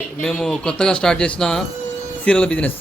మేము కొత్తగా స్టార్ట్ చేసిన సీరియల్ బిజినెస్,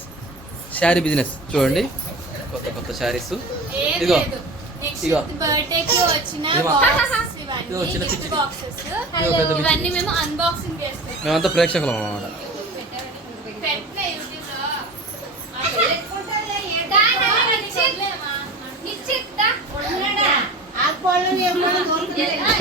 శారీ బిజినెస్. చూడండి కొత్త కొత్త శారీస్. ఇదిగో ఇదిగో మేమంతా ప్రేక్షకులం అన్నమాట.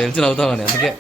టెన్షన్ అవుతామని అందుకే.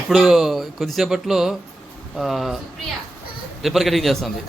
ఇప్పుడు కొద్దిసేపట్లో రిపర్ కటింగ్ చేస్తుంది.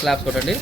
క్లాప్స్ కొట్టండి.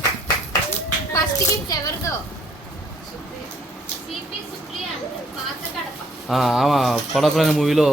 ఆమె పడప్రాణ మూవీలో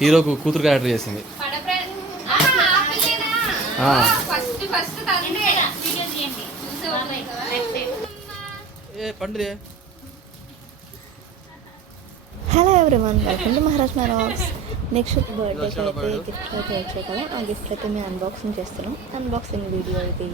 హీరోకు కూతురు క్యారెక్టర్ చేసింది. పండుదే. Hello everyone, welcome to Maharaj vlogs. Next బర్త్డేకి అయితే గిఫ్ట్లు అయితే వచ్చాయి కదా, ఆ గిఫ్ట్లు అయితే మేము అన్బాక్సింగ్ చేస్తున్నాం. అన్బాక్సింగ్ వీడియో అయితే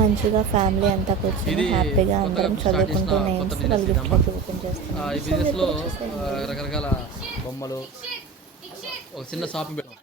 మంచిగా ఫ్యామిలీ అంతా కూర్చొని హ్యాపీగా అందరం చదువుకుంటూ నేమ్స్ వాళ్ళ గిఫ్ట్లు అయితే ఓపెన్ చేస్తున్నాం. ఈ బిజినెస్లో రకరకాల బొమ్మలు, ఒక చిన్న షాపింగ్ పెట్టాం.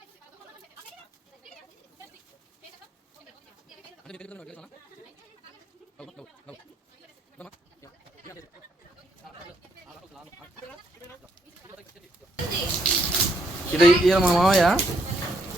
ఇది మా మామయ్య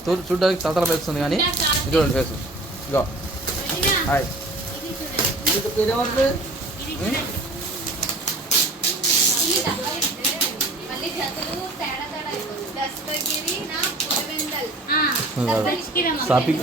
చూడడానికి తలతల పెడుతుంది, కానీ చూడండి ఫేస్. ఇగో హాయ్.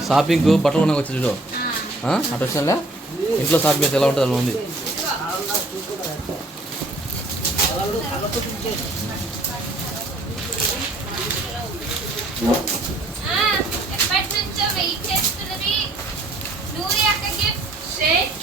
షాపింగ్ బట్టలు కొనకు వచ్చి చూడు. అటు వచ్చినా ఇంట్లో షాపింగ్ అయితే ఎలా ఉంటుంది అలా ఉంది.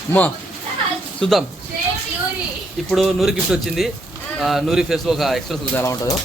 అమ్మా చూద్దాం. ఇప్పుడు నూరి గిఫ్ట్ వచ్చింది. నూరి ఫేస్లో ఒక ఎక్స్ప్రెస్ ఎలా ఉంటుందో.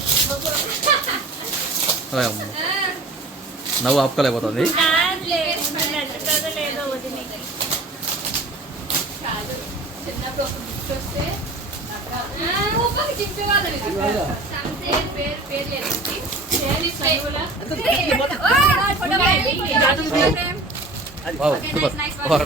నవ్వు ఆపుకోలేకపోతుంది.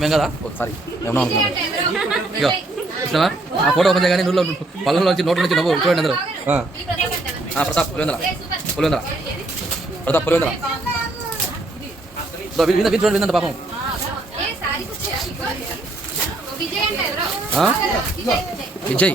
మేము కదా ఒకసారి ఏమన్నా అనుకున్నాను. ఇక చూసినా ఆ ఫోటో ఓపెన్ చేయగానే నూరులో పళ్ళలో వచ్చి నోట్ల నుంచి నవ్వు చూడండి అందరూ. ప్రతాప్ పులివెందల ప్రతాప్ పులివెందల చూడండి విందంత పాపం. విజయ్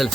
లేదు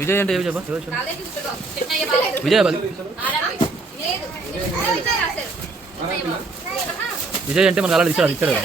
విజయ్ అంటే ఏమి చెప్పా? విజయ్ విజయ్ అంటే మనకు అలా ఇచ్చాడు కదా.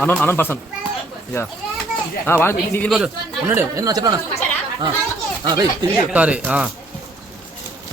Unknown person. ఇంకోటి ఉన్నాడు. ఏంటి నా చెప్పాను ఒకసారి,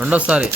రెండోసారి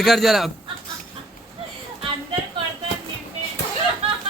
రికార్డ్ చేయాలి.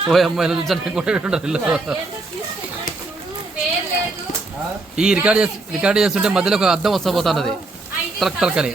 ఓ అమ్మాయిలు ఈ రికార్డ్ చేస్తుంటే మధ్యలో ఒక అద్దం వస్తా పోతున్నది తలక్ తలకని.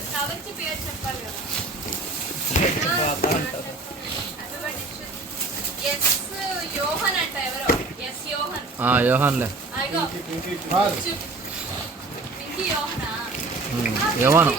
యోహాన్లే యోహాను.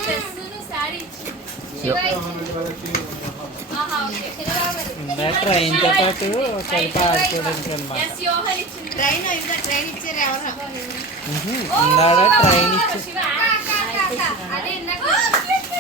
ట్రైన్తో పాటు కలిపి ఆడుకోవడానికి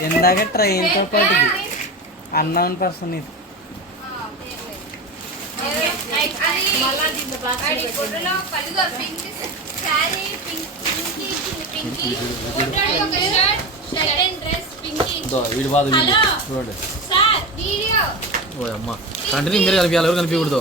ఇందాక ట్రైన్తో పాటు అన్నోన్ పర్సన్ ఇది. వీడి బాధ చూడండి. ఓ అమ్మ కంటిన్యూ మీరు కనిపించాలి, ఎవరు కనిపించకూడదు.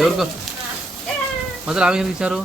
ఎవరికో మధ్యలో ఆమె ఎందుకు ఇచ్చారు?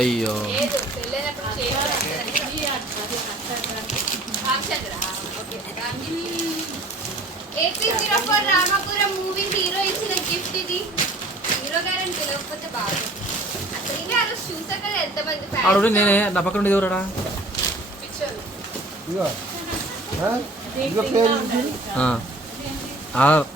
అయ్యో రామాపురం మూవీ హీరో ఇచ్చిన గిఫ్ట్ ఇది. హీరో గారని పిలవకపోతే బాగా అసలు ఇంకా ఆ రోజు చూసా కదా ఎంతమంది ఆడు నేనే నా పక్కన ఉండేది ఎవరాడా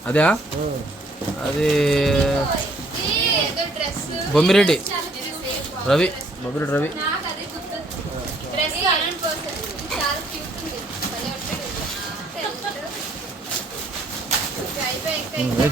అదే అది బొమ్మిరెడ్డి రవి బొమ్మిరెడ్డి రవి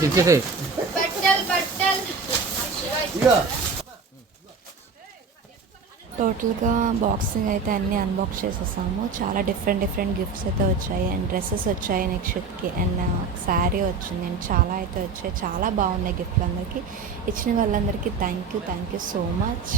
ఇచ్చేసే టోటల్గా బాక్సింగ్ అయితే అన్నీ అన్బాక్స్ చేసేసాము. చాలా డిఫరెంట్ గిఫ్ట్స్ అయితే వచ్చాయి అండ్ డ్రెస్సెస్ వచ్చాయి నెక్స్ట్కి అండ్ శారీ వచ్చింది అండ్ చాలా అయితే వచ్చాయి. చాలా బాగున్నాయి గిఫ్ట్లు. అందరికీ ఇచ్చిన వాళ్ళందరికీ thank you so much.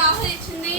Rahul ఇచ్చింది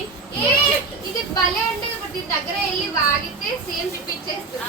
ఇది భలే ఉంటుంది. దీని దగ్గర వెళ్ళి వాగితే సేమ్ రిపీట్ చేస్తుంది.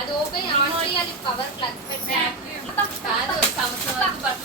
అది ఓపెన్ ఆన్ చేయాలి. పవర్ ప్లగ్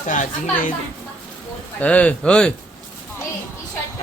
ఛార్జింగ్ లేదు. ఈ షర్ట్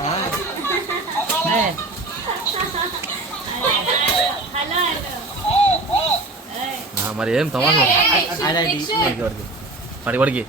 మరి ఏం తమాషా వాడికి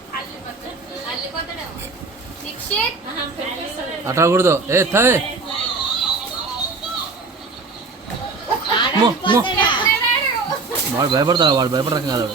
అట్టకూడదు. ఏ థాయ్ వాడు భయపడతాడు. వాడు భయపడతాం కాదు.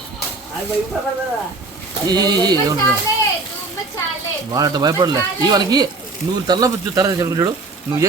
వాడు అట్లా భయపడలే. ఇవనికి నువ్వు తలనొప్పి తల చెప్పుకుంటాడు. నువ్వు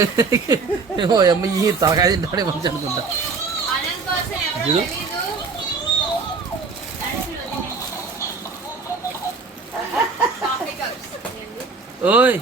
ఏమో అమ్మ ఈ తలకాయ తింటాడే మంచి అనుకుంటా. చూడు ఓయ్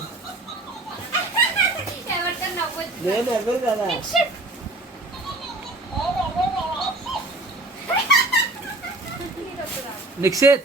నిక్షేత్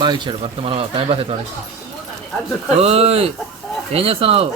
బాగా ఇచ్చాడు. భర్త మనం టైం పాస్ అవుతాడు. ఓయ్ ఏం చేస్తున్నావు?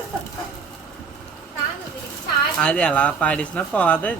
అది ఎలా పాడిసినా పోదు. అది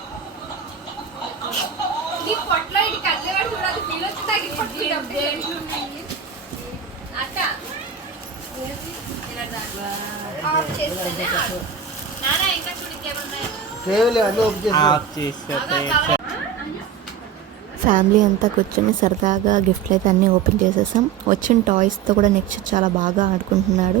ఫ్యామిలీ అంతా కూర్చొని సరదాగా గిఫ్ట్లు అయితే అన్నీ ఓపెన్ చేసేసాం. వచ్చిన టాయ్స్తో కూడా నెక్స్ట్ చాలా బాగా ఆడుకుంటున్నాడు.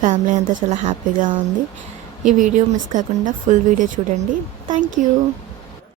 ఫ్యామిలీ అంతా చాలా హ్యాపీగా ఉంది. ఈ వీడియో మిస్ కాకుండా ఫుల్ వీడియో చూడండి. Thank you.